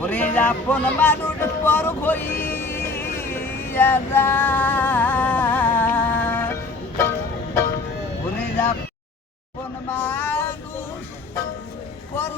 ওরে আপন মানুষ পর হইয়া যায় ওরে আপন মানুষ পর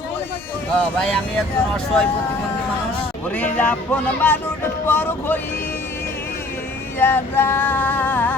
ভাই আমি একজন অসহায় প্রতিবন্ধী মানুষ ওরে আপন মানুষ পর হইয়া যায়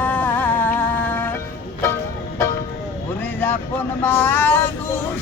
ওরে আপন মানুষ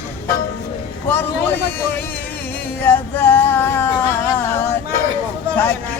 পর হইয়া যায় থাকে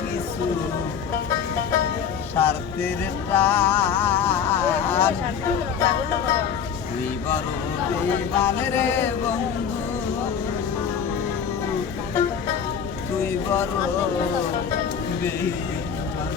কিছু স্বার্থের টান তুই বড় বেঈমান রে বন্ধু তুই বড় বেঈমান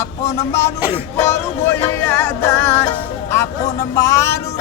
আপন মানুষ পর হইয়া যায় আপন মানুষ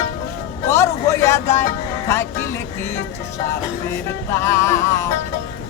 পর হইয়া যায় থাকিলে কিছু স্বার্থের টান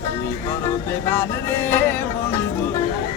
তুই বড় বেঈমান রে বন্ধু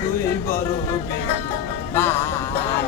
তুই বড় বেঈমান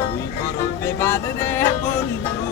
তুই বড় বেঈমান রে বন্ধু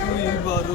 তুই বড়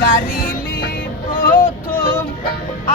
কারিলি প্রথম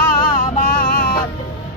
আমার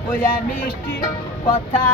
ওয়া মিষ্টি কথা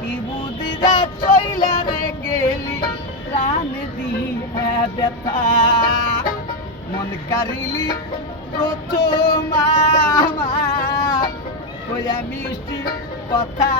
কি বুদ্ধি যা চইলা রে গেলি প্রাণ দিয়া ব্যথা মন কারিলি প্রথম আমার ওয়া মিষ্টি কথা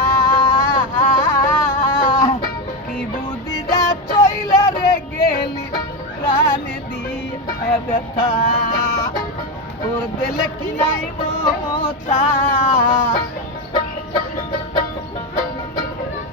কি বুদ্ধি যা চইলা রে গেলি প্রাণ দিয়ে ব্যথা তোর দিলে কি নাই মমতা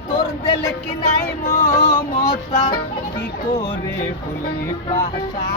তোর দিলে কি নাই মমতা কি করে ভুলি পাশা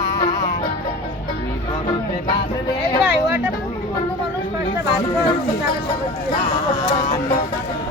তুই বড় বেঈমান রে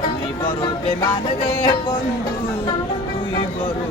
তুই বড় বেঈমান রে বন্ধু তুই বড়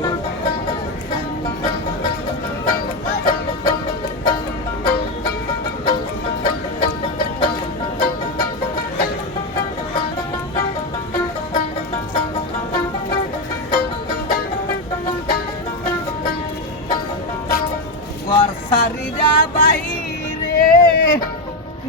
বর্ষারিরা বাইরে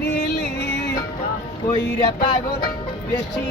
নীলি কইরা পাগল বেশি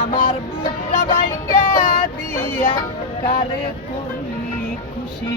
আমার বুকটা ভাঙ্গা দিয়া কারে করলি খুশি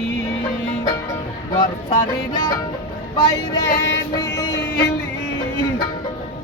বর্ষারিরা বাইরে নীলি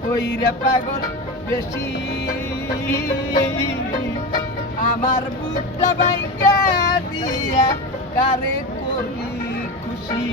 কইরা পাগল বেশি আমার বুকটা ভাঙ্গা দিয়া কারে করলি খুশি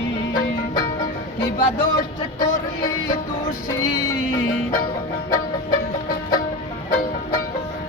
কিবা দোষ করলি দোষী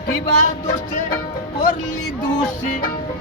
কিবা দোষ করলি দোষী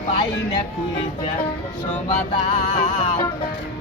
পাই না খুঁজা সমাধান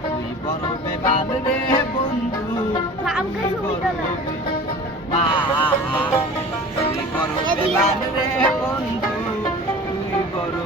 তুই বড় বেঈমান রে বন্ধু তুই বড় বেঈমান তুই বড় বেঈমান রে বন্ধু তুই বড়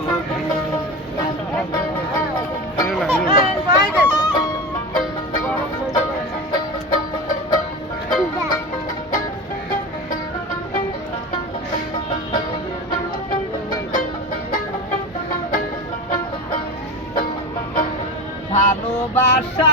ভালোবাসা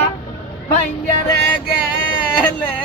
ভাঙ্গা রে গেলে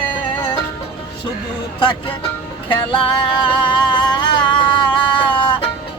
শুধু থাকে খেলা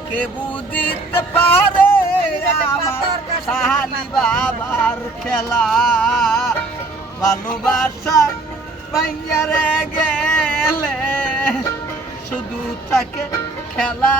কে বুঝিতে পারে আমার শালি বাবার খেলা ভালোবাসা ভাঙ্গা রে গেলে শুধু থাকে খেলা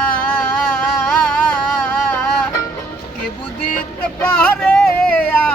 কে বুঝিতে পারে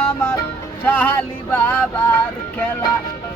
আমার শালি বাবার খেলা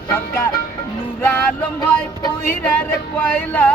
সরকার নুরালম হয় পুইরার কয়লা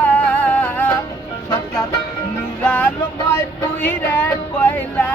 সরকার নুরালম হয় পুইরার কয়লা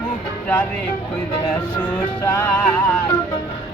মুখটারে কইরা শোষায়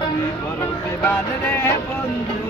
তুই বড় বেঈমান রে বন্ধু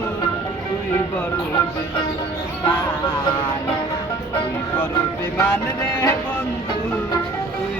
তুই বড় বেঈমান তুই বড় বেঈমান রে বন্ধু তুই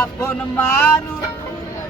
আপন মানুষ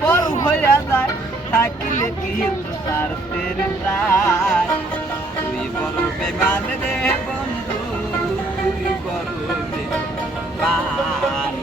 পর হইয়া যায় থাকিলে কি সারতে চায় তুই বড় বেমান রে বন্ধু তুই বড় বেমান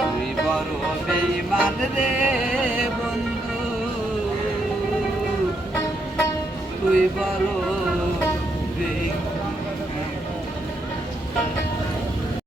তুই বড় বেমান রে বন্ধু তুই বড়